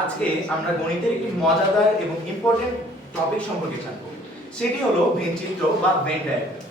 আজকে আমরা গণিতের একটি মজাদার এবং ইম্পর্টেন্ট টপিক সম্পর্কে জানবো, সেটি হলো ভেনচিত্র বা ভেন ডায়াগ্রাম।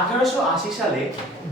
(1880) সালে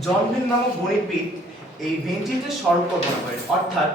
জন ভেন নামক গণিতবিদ এই ভেনচিত্রের স্বরূপ কল্পনা করেন। অর্থাৎ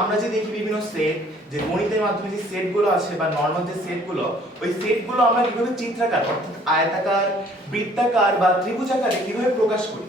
আমরা যে দেখি বিভিন্ন সেট, যে গণিতের মাধ্যমে যে সেটগুলো আছে বা নরমাল যে সেটগুলো, ওই সেটগুলো আমরা কিভাবে চিত্রাকার অর্থাৎ আয়তাকার, বৃত্তাকার বা ত্রিভুজাকারে কিভাবে প্রকাশ করি।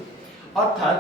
অর্থাৎ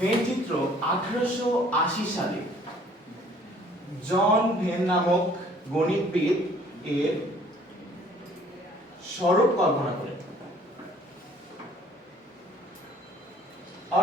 ভেনচিত্র 1880 সালে জন ভেন নামক গণিতবিদ এর স্বরূপ কল্পনা করেন।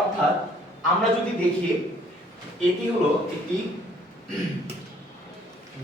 অর্থাৎ আমরা যদি দেখি, এটি হলো একটি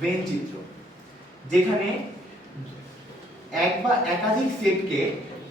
ভেন চিত্র, যেখানে এক বা একাধিক সেটকে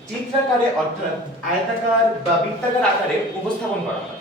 চিত্রাকারে অর্থাৎ আয়তাকার বা বৃত্তাকার আকারে উপস্থাপন করা হয়।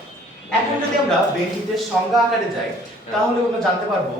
এখন যদি আমরা ভেন চিত্রের সংজ্ঞা আকারে যাই, তাহলে আমরা জানতে পারবো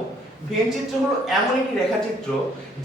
ভেন চিত্র হলো এমন একটি রেখাচিত্র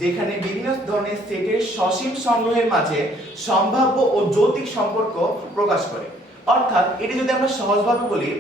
যেখানে বিভিন্ন ধরনের সেটের সসীম সংগ্রহের মাঝে সম্ভাব্য ও যৌতিক সম্পর্ক প্রকাশ করে। অর্থাৎ এটি যদি আমরা সহজভাবে বলি,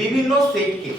বিভিন্ন সেটকে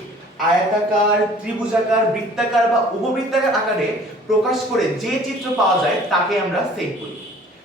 আয়তাকার, ত্রিভুজাকার, বৃত্তাকার বা উপবৃত্তাকার আকারে প্রকাশ করে যে চিত্র পাওয়া যায় তাকে আমরা সেট বলি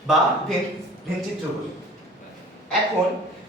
বা ভেন চিত্র বলি। এখন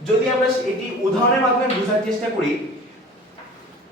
যদি আমরা এটি উদাহরণের মাধ্যমে বোঝার চেষ্টা করি,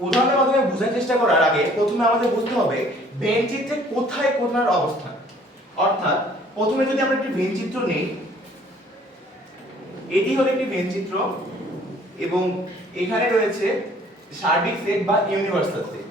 উদাহরণের মাধ্যমে বোঝার চেষ্টা করার আগে প্রথমে আমাদের বুঝতে হবে ভেন চিত্রে কোথায় কোণার অবস্থান। অর্থাৎ প্রথমে যদি আমরা একটি ভেন চিত্র নেই, এটি হলো একটি ভেন চিত্র এবং এখানে রয়েছে সার্বিক সেট বা ইউনিভার্সাল সেট।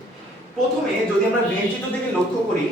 প্রথমে যদি আমরা ভেন চিত্র থেকে লক্ষ্য করি,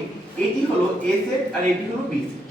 এটি হলো এ সেট আর এটি হলো বি সেট।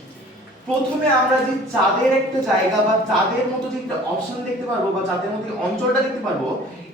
প্রথমে আমরা যে চাঁদের একটা জায়গা বা চাঁদের মতো যে একটা অপশন দেখতে পারবো বা চাঁদের মতো অঞ্চলটা দেখতে পারবো,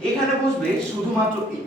এখানে বসবে শুধুমাত্র এ,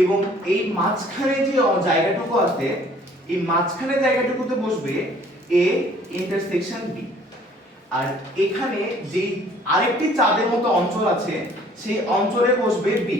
এবং এই মাঝখানে যে জায়গাটুকু আছে, এই মাঝখানে জায়গাটুকুতে বসবে এ ইন্টারসেকশন বি। আর এখানে যে আরেকটি চাঁদের মতো অঞ্চল আছে, সেই অঞ্চলে বসবে বি।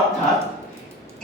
অর্থাৎ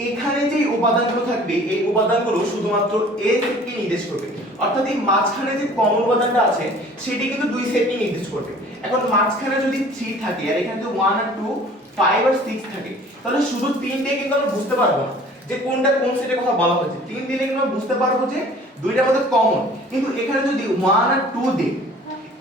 এখানে যে উপাদানগুলো থাকবে, এই উপাদানগুলো শুধুমাত্র এ সেটকে নির্দেশ করবে। অর্থাৎ এই মাঝখানে যে কমন উপাদানটা আছে সেটি কিন্তু দুই সেটকে নির্দেশ করবে। এখন মাঝখানে যদি 3 থাকে আর এখানে যদি 1 আর 2, 5 আর 6 থাকে, তাহলে শুধু 3 দিয়ে কিন্তু আমরা বুঝতে পারবো না যে কোনটা কোন সেটের কথা বলা হচ্ছে। 3 দিলে কিন্তু আমরা বুঝতে পারবো যে দুইটার মধ্যে কমন। কিন্তু এখানে যদি 1 আর 2 দিই,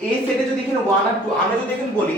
এই সেটে যদি এখানে 1 আর 2, আমরা যদি এখানে বলি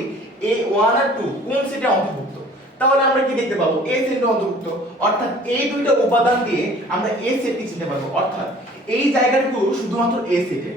এই 1 আর 2 কোন সেটে অন্তর্ভুক্ত, তাহলে আমরা কি দেখতে পাবো? এ সেটে অন্তর্ভুক্ত। অর্থাৎ এই দুইটা উপাদান দিয়ে আমরা এ সেটটি চিনতে পারবো। অর্থাৎ এই জায়গাটুকু শুধুমাত্র এ সেটে,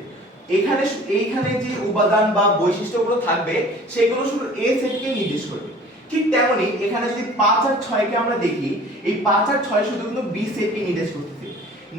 এখানে এইখানে যে উপাদান বা বৈশিষ্ট্যগুলো থাকবে সেগুলো শুধু এ সেটকে নির্দেশ করবে। ঠিক তেমনি এখানে যদি 5 আর 6 কে আমরা দেখি, এই 5 আর 6 শুধু কিন্তু বি সেটকে নির্দেশ করতেছে,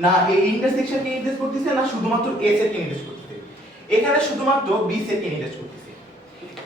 না এই ইন্টারসেকশনকে নির্দেশ করতেছে, না শুধুমাত্র এ সেটকে নির্দেশ করতেছে। এখানে শুধুমাত্র বি সেটকে নির্দেশ করতেছে।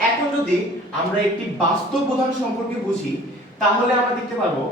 এখন যদি আমরা একটি বাস্তব উদাহরণ সম্পর্কে বুঝি, তাহলে আমরা দেখতে পারবো,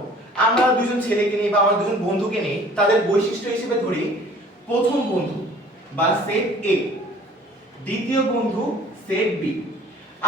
আমরা দুজন ছেলেকে নিই বা আমরা দুজন বন্ধুকে নিই, তাদের বৈশিষ্ট্য হিসেবে ধরি প্রথম বন্ধু বা সেট এ, দ্বিতীয় বন্ধু সেট বি।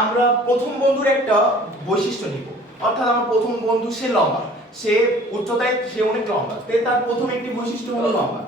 আমরা প্রথম বন্ধুর একটা বৈশিষ্ট্য নিব। অর্থাৎ আমার প্রথম বন্ধু সে লম্বা, সে উচ্চতায় সে অনেক লম্বা, তার প্রথম একটি বৈশিষ্ট্য হলো লম্বা।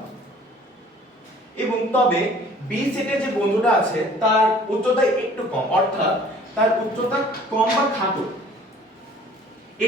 এবং তবে বি সেটের যে বন্ধুটা আছে তার উচ্চতা একটু কম, অর্থাৎ তার উচ্চতা কম বা খাটো।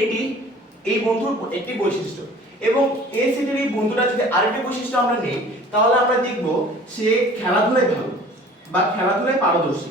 এটি এই বন্ধুর একটি বৈশিষ্ট্য। এবং এ সেটের এই বন্ধুটা যদি আরেকটি বৈশিষ্ট্য আমরা নেই, তাহলে আমরা দেখব সে খেলাধুলায় ভালো বা খেলাধুলায় পারদর্শী।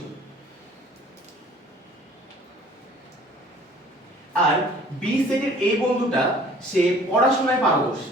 আর বি সেটের এই বন্ধুটা সে পড়াশোনায় পারদর্শী।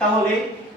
তাহলে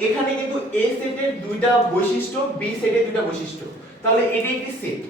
এখানে কিন্তু এ সেটের দুইটা বৈশিষ্ট্য, বি সেটের দুইটা বৈশিষ্ট্য। তাহলে এটি একটি সেট।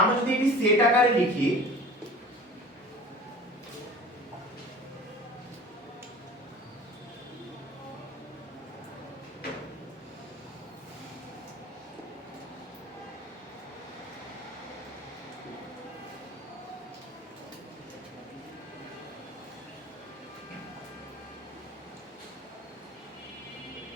আমরা যদি এটি সেট আকারে লিখি,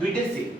দুইটা সেট,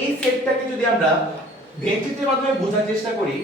এই সেটটাকে যদি আমরা ভেনচিত্রের মাধ্যমে বোঝার চেষ্টা করি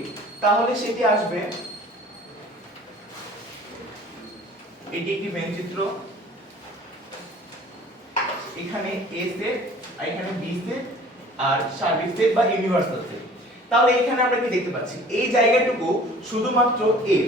তাহলে সেটি আসবে, এটি একটি ভেনচিত্র, এখানে এ সেট আর এখানে বি সেট আর সার্বিক সেট বা ইউনিভার্সাল সেট। তাহলে এখানে আমরা কি দেখতে পাচ্ছি, এই জায়গাটুকু শুধুমাত্র এ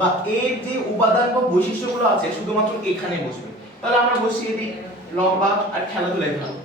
বা এর যে উপাদান বা বৈশিষ্ট্যগুলো আছে শুধুমাত্র এখানে বসবে। তাহলে আমরা বসিয়ে দিই লম্বা আর খেলাধুলায় ভালো।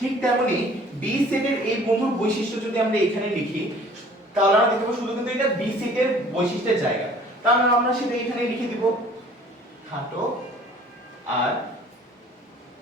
ঠিক তেমনি বি সেটের এই বন্ধুর বৈশিষ্ট্য যদি আমরা এখানে লিখি তাহলে আমরা দেখব শুধু কিন্তু এটা বি সেটের বৈশিষ্ট্যের জায়গা, তাহলে আমরা সেটা এখানে লিখে দিব খাটো আর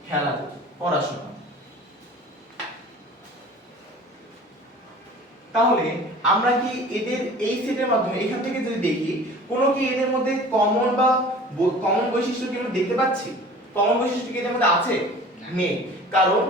খেলাধুলা পড়াশোনা। তাহলে আমরা কি এদের এই সেটের মাধ্যমে এখান থেকে যদি দেখি কোন কি এদের মধ্যে কমন বা কমন বৈশিষ্ট্য কি আমরা দেখতে পাচ্ছি? কমন বৈশিষ্ট্য কি এদের মধ্যে আছে? নেই, কারণ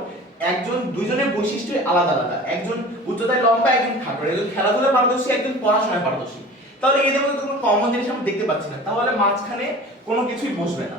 দুইজনের বৈশিষ্ট্য আলাদা আলাদা, একজন উচ্চতায় লম্বা, একজন খাটো, একজন খেলাধুলায় পারদর্শী, একজন পড়াশোনায় পারদর্শী। তাহলে এদের মধ্যে কোনো কমন জিনিস আমরা দেখতে পাচ্ছি না, তাহলে মাঝখানে কোনো কিছুই বসবে না।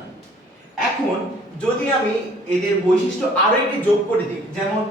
এখন যদি আমি এদের বৈশিষ্ট্য আরো একটি যোগ করে দিই, যেমন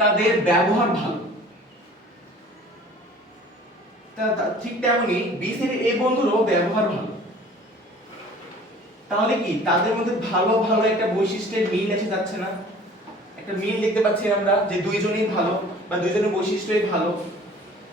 তাদের ব্যবহার ভালো, ঠিক তেমনি বি সেটের এই বন্ধুরও ব্যবহার ভালো। তাহলে কি তাদের মধ্যে ভালো ভালো একটা বৈশিষ্ট্যের মিল এসে যাচ্ছে না? একটা মিল দেখতে পাচ্ছি আমরা যে দুইজনেই ভালো বা দুইজনের বৈশিষ্ট্যই ভালো।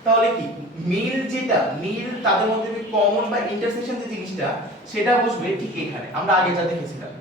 তাহলে কি মিল, যেটা মিল তাদের মধ্যে কমন বা ইন্টারসেকশন যে জিনিসটা সেটা বসবে ঠিক এখানে, আমরা আগে যা দেখেছিলাম।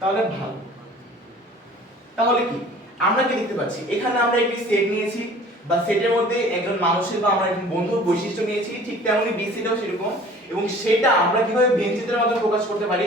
তাহলে ভালো। তাহলে কি আমরা কি দেখতে পাচ্ছি, এখানে আমরা একটি সেট নিয়েছি বা সেটের মধ্যে একজন মানুষের বা আমরা একজন বন্ধুর বৈশিষ্ট্য নিয়েছি, ঠিক তেমনি বি সেটও সেরকম, এবং সেটা আমরা কিভাবে ভেনচিত্রের মাধ্যমে প্রকাশ করতে পারি।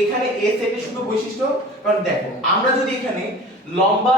এখানে এ সেটের শুধু বৈশিষ্ট্য, কারণ দেখো আমরা যদি এখানে লম্বা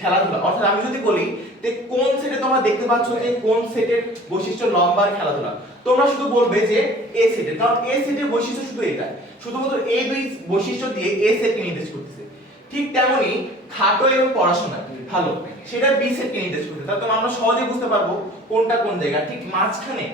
খেলাধুলা, অর্থাৎ আমি যদি বলি যে কোন সেটে তোমরা দেখতে পাচ্ছ যে কোন সেটের বৈশিষ্ট্য লম্বা খেলাধুলা, তোমরা শুধু বলবে যে এ সেটের, কারণ এ সেটের বৈশিষ্ট্য শুধু এটা, শুধুমাত্র এই দুই বৈশিষ্ট্য দিয়ে এ সেটকে নির্দেশ করতেছে। ঠিক তেমনি খাটো এবং পড়াশোনা ভালো, সেটা বি সেটকে নির্দেশ করতেছে। তাহলে আমরা সহজে বুঝতে পারবো কোনটা কোন জায়গা। ঠিক মাঝখানে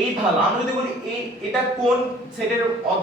এই ভালো, আমরা যদি বলি এই এটা কোন সেটের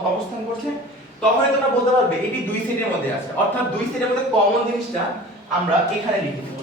অবস্থান করছে, তখনই তোমরা বলতে পারবে এটি দুই সেটের মধ্যে আছে, অর্থাৎ দুই সেটের মধ্যে কমন জিনিসটা আমরা এখানে লিখে দেব।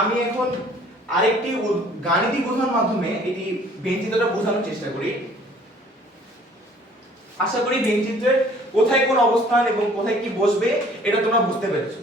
আমি এখন আরেকটি গাণিতিক উদাহরণের মাধ্যমে এটি ভেনচিত্রটা বোঝানোর চেষ্টা করি। আশা করি ভেনচিত্রের কোথায় কোন অবস্থান এবং কোথায় কি বসবে এটা তোমরা বুঝতে পেরেছো।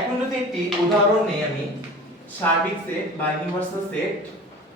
এখন যদি একটি উদাহরণ নেই, আমি সার্বিক সেট বা universal set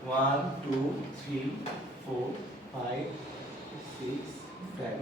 1 2 3 4 5 6 7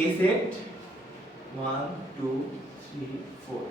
A set 1 2 3 4,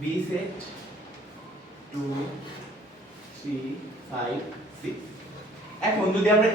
B set 2 3 5 6। এখন যদি আমরা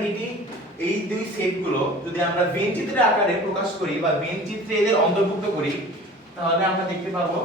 এই দুই সেটগুলো যদি আমরা ভেনচিত্রের আকারে প্রকাশ করি বা ভেনচিত্রে এদের অন্তর্ভুক্ত করি, তাহলে আমরা দেখতে পাবো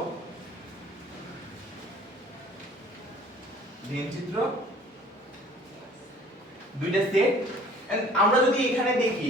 ভেনচিত্র দুইটা সেট। আমরা যদি এখানে দেখি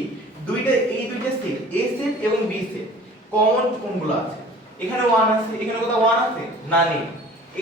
এই দুইটা সেট এ সেট এবং বি সেট কমন কোনগুলো আছে? এখানে 1 আছে, এখানে কোথাও 1 আছে না, নেই।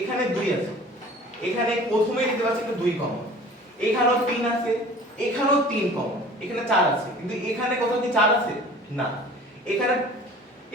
এখানে 2 আছে, এখানে প্রথমেই দেখতে পাচ্ছি একটা 2 কমন, এখানেও 3 আছে, এখানেও 3 কমন, এখানে 4 আছে, কিন্তু এখানে কোথাও কি 4 আছে না।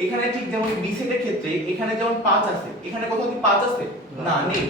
এখানে ঠিক যেমন বি সেটের ক্ষেত্রে এখানে যেমন 5 আছে, এখানে কোথাও কি 5 আছে না, নেই।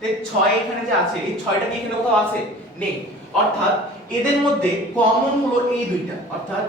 তাই 6 এখানে যে আছে, এই 6টা কি এখানে কোথাও আছে? নেই। অর্থাৎ এদের মধ্যে কমন হলো এই দুইটা, অর্থাৎ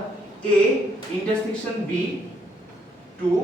A ইন্টারসেকশন B 2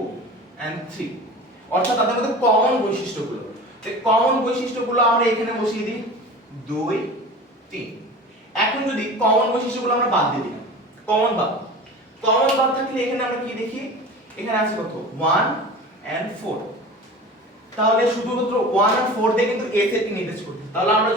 and 3, অর্থাৎ তাদের মধ্যে কমন বৈশিষ্ট্যগুলো। এই কমন বৈশিষ্ট্যগুলো আমরা এখানে বসিয়ে দিই 2 3। এখন যদি কমন বৈশিষ্ট্যগুলো আমরা বাদ দিয়ে দিই, কমন বাদ থাকলে এখানে আমরা কি দেখি, এখানে আছে কত 1 and 4। তাহলে শুধুমাত্র 1 আর 4 দিয়ে কিন্তু A সেটকে নির্দেশ করতেছে। তাহলে আমরা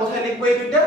কোথায় লিখবো এই দুইটা?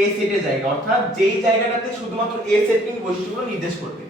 A সেটের জায়গা, অর্থাৎ যেই জায়গাটাতে শুধুমাত্র A সেটকে বৈশিষ্ট্যগুলো নির্দেশ করবে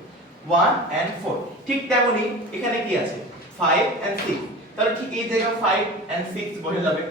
1 and 4। ঠিক তেমনি এখানে কি আছে 5 and 6, তাহলে ঠিক এই জায়গায় 5 and 6 বসে যাবে।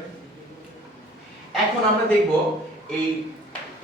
এখন আমরা দেখব এই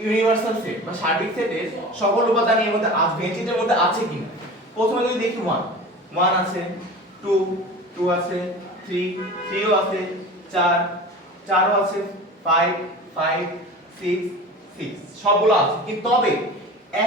ইউনিভার্সাল সেট বা সার্বিক সেটের সকল উপাদান এর মধ্যে ভেনচিত্রের মধ্যে আছে কিনা। প্রথমে যদি দেখি 1 আছে, 2 আছে, 3 ও আছে, 4 ও আছে, 5 5 6 6 সবগুলো আছে, কিন্তু তবে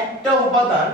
একটা উপাদান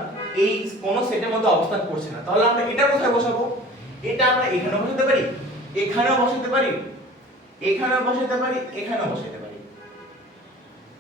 এই কোন সেটের মধ্যে অবস্থান করছে না। তাহলে আমরা এটা কোথায় বসাবো? এটা আমরা এখানেও বসাতে পারি, এখানেও বসাতে পারি, এখানেও বসাতে পারি, এখানেও বসাতে পারি।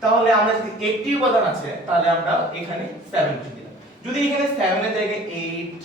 তাহলে আমরা যদি একটি উপাদান আছে তাহলে আমরা এখানে 7 বসিয়ে দিলাম। যদি এখানে 7 এর জায়গায় 8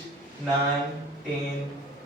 9 10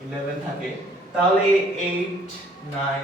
11 থাকে তাহলে 8 9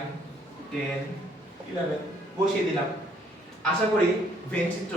10 11 বসিয়ে দিলাম। আশা করি ভেন চিত্র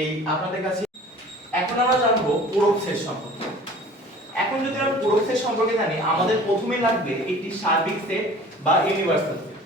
এই আপনাদের কাছে। এখন আমরা জানবো পূরক সেট সম্পর্কে। এখন যদি আমরা পূরক সেট সম্পর্কে জানি, আমাদের প্রথমেই লাগবে একটি সার্বিক সেট বা ইউনিভার্সাল সেট।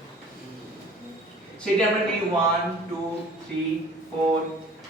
সেটা আমরা নিই 1 2 3 4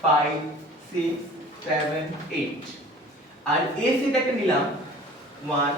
5 6 7 8, আর এই সেট একটা নিলাম 1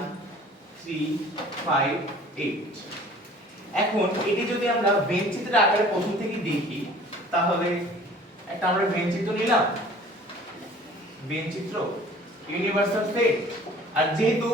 3 5 8। এখন এটি যদি আমরা ভেন চিত্রের আকারে প্রথম থেকে দেখি তাহলে একটা আমরা ভেন চিত্র নিলাম, ভেন চিত্র ইউনিভার্সাল সেট। আর যেহেতু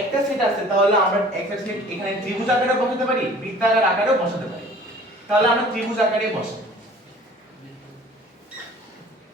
একটা সেট আছে তাহলে আমরা একটা সেট এখানে ত্রিভুজ আকারে বসাতে পারি, বৃত্তাকার আকারেও বসাতে পারি। তাহলে আমরা ত্রিভুজ আকারে বসাই,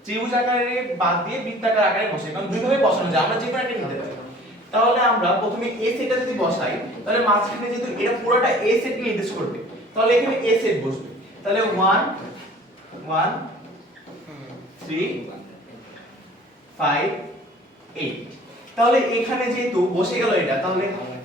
ত্রিভুজ আকারে বাদ দিয়ে বৃত্তাকার আকারে বসাই, কারণ দুইভাবে বসানো যায়, আমরা যে কোনো একটা নিতে পারি। তাহলে আমরা প্রথমে এ সেটটা যদি বসাই তাহলে মাঝখানে যেহেতু এটা পুরোটা এ সেট নির্দেশ করবে তাহলে এখানে এ সেট বসবে। তাহলে 1 1 3 5 8। তাহলে এখানে যেহেতু বসে গেল এটা, তাহলে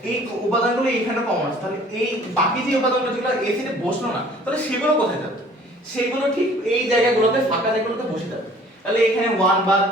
এই উপাদানগুলো এখানে কমন আছে, তাহলে এই বাকি যে উপাদানগুলো যেগুলো এ সেটে বসলো না তাহলে সেগুলো কোথায় যাবে? সেগুলো ঠিক এই জায়গাগুলোতে, ফাঁকা জায়গাগুলোতে বসে যাবে। তাহলে এখানে 1 বাদ,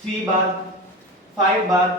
3 বাদ, 5 বাদ,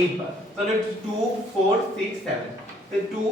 8 বাদ, তাহলে 2 4 6 7। তাহলে 2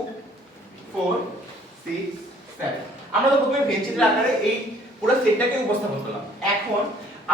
4 6 7। আমরা তো প্রথমে ভেন চিত্রের আকারে এই পুরো সেটটাকে উপস্থাপন করলাম। এখন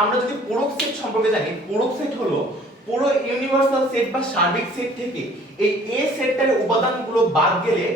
আমরা যদি পূরক সেট সম্পর্কে জানি, পূরক সেট হলো পুরো ইউনিভার্সাল সেট বা সার্বিক সেট থেকে এই এ সেটটার উপাদানগুলো বাদ গেলে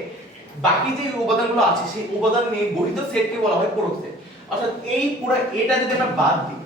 বাকি যে উপাদানগুলো আছে সেই উপাদান নিয়ে গঠিত সেটকে বলা হয় পূরক সেট। অর্থাৎ এই পুরো এটা যদি আমরা বাদ দিই,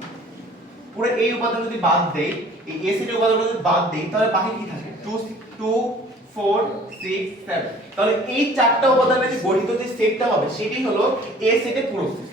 পুরো এই উপাদান যদি বাদ দেই, এই এ সেটের উপাদানগুলো যদি বাদ দেই তাহলে বাকি কি থাকে? 2 2 4 6 7। তাহলে এই চারটা উপাদানের যে গঠিত যে সেটটা হবে সেটি হলো এ সেটের পূরক সেট।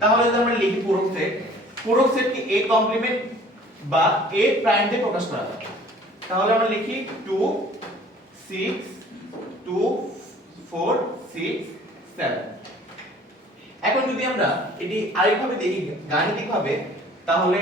তাহলে যদি আমরা লিখি পূরক সেট, পূরক সেটকে এ কমপ্লিমেন্ট বা এ প্রাইম দিয়ে প্রকাশ করা যায়। তাহলে আমরা লিখি 2 6 2 4 6 7। এখন যদি আমরা এটি আরেকভাবে দেখি গাণিতিকভাবে, তাহলে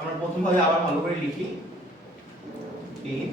আমরা প্রথম ভাবে আবার ভালো করে লিখি 3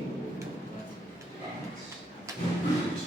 5।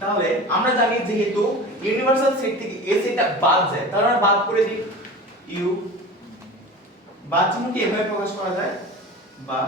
তাহলে আমরা জানি যেহেতু ইউনিভার্সাল সেট থেকে এ সেটটা বাদ যায় তাহলে আমরা বাদ করে দিই ইউ। বাদ চিহ্নকে এভাবে প্রকাশ করা যায়, বা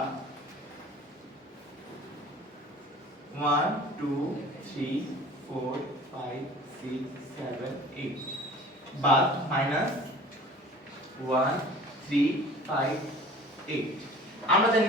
1 2 3 4 5 6 7 8 বাদ মাইনাস 1 3 5 8। আমরা জানি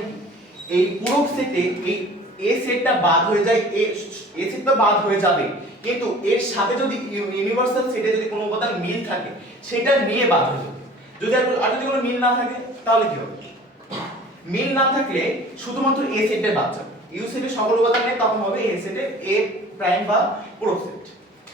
এই পূরক সেটে এই এ সেটটা বাদ হয়ে যায়, এ সেটটা বাদ হয়ে যাবে, কিন্তু এর সাথে যদি ইউনিভার্সাল সেটে যদি কোনো উপাদান মিল থাকে সেটা নিয়ে বাদ হয়ে যাবে। যদি আর যদি কোনো মিল না থাকে তাহলে কি হবে? মিল না থাকলে শুধুমাত্র এ সেটে বাদ যাবে, ইউ সেটের সকল উপাদান নিয়ে তখন হবে এ সেটে এ প্রাইম বা পূরক সেট।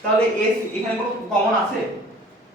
তাহলে এ এখানে কোনো কমন আছে?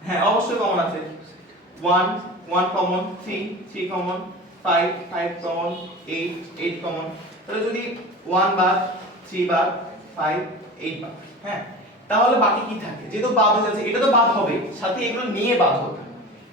হ্যাঁ অবশ্যই কমন আছে। 1 1 কমন, 3 3 কমন, 5 5 কমন, 8 8 কমন। তাহলে যদি 1 বাদ, 3 বাদ, 5 8 বাদ, হ্যাঁ তাহলে বাকি কি থাকে? যেহেতু বাদ হয়ে যাচ্ছে এটা তো বাদ হবে, সাথে এগুলো নিয়ে বাদ হবে।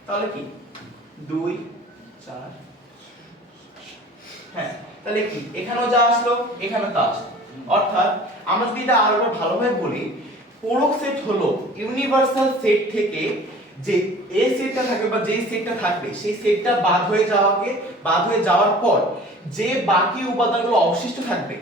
তাহলে কি 2 4, হ্যাঁ তাহলে কি এখানেও যা আসলো এখানেও তা আসলো। অর্থাৎ আমরা যদি এটা আরো ভালোভাবে বলি, পূরক সেট হলো ইউনিভার্সাল সেট থেকে যে এ সেটটা থাকবে বা যে সেটটা থাকবে সেই সেটটা বাদ হয়ে যাওয়ার পর যে বাকি উপাদানগুলো অবশিষ্ট থাকবে,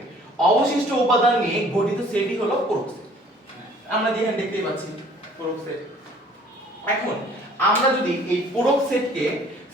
অবশিষ্ট উপাদান নিয়ে গঠিত সেটই হলো পূরক সেট। আমরা যেখানে দেখতেই পাচ্ছি পূরক সেট। এখন আমরা যদি এই পূরক সেটকে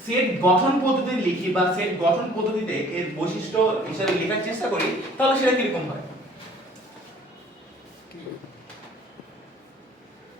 সেট গঠন পদ্ধতিতে লিখি বা সেট গঠন পদ্ধতিতে এর বৈশিষ্ট্য হিসেবে লেখার চেষ্টা করি তাহলে সেটা কিরকম হয়?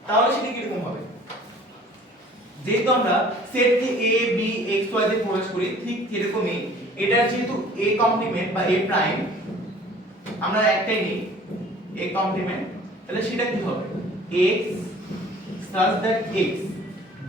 তাহলে সেটা কিরকম হবে? যেহেতু আমরা সেটকে a b x y দিয়ে প্রকাশ করি, ঠিক এরকমই এটার যেহেতু a কমপ্লিমেন্ট বা a প্রাইম আমরা একটাই নিই a কমপ্লিমেন্ট, তাহলে সেটা কি হবে? x such that x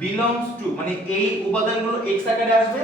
belongs to মানে এই উপাদানগুলো x আকারে আসবে,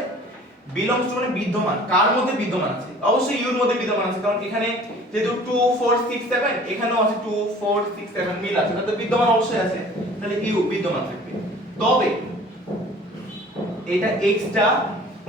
belongs to মানে বিদ্যমান, কার মধ্যে বিদ্যমান আছে? অবশ্যই u এর মধ্যে বিদ্যমান আছে, কারণ এখানে যেহেতু 2 4 6 7 এখানেও আছে 2 4 6 7 মিল আছে, তাহলে বিদ্যমান অবশ্যই আছে, তাহলে u বিদ্যমান থাকবে। তবে এটা x টা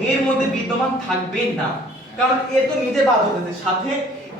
এর মধ্যে বিদ্যমান থাকবে না, কারণ এ তো নিজে বাদ হতেছে, সাথে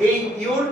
এই ইউর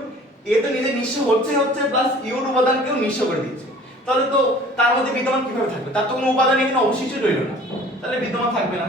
এ তো নিজে নিঃস্ব হচ্ছে প্লাস ইউর উপাদানকেও নিঃস্ব করে দিচ্ছে, তাহলে তো তার মধ্যে বিদ্যমান কিভাবে থাকবে? তার তো কোনো উপাদান এখানে অবশিষ্ট রইল না, তাহলে বিদ্যমান থাকবে না।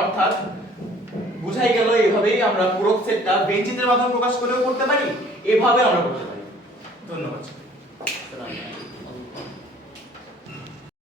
অর্থাৎ বুঝাই গেল এভাবেই আমরা পূরক সেটটা বেঞ্চিতের মাধ্যমে প্রকাশ করেও করতে পারি, এভাবে আমরা করতে পারি। ধন্যবাদ।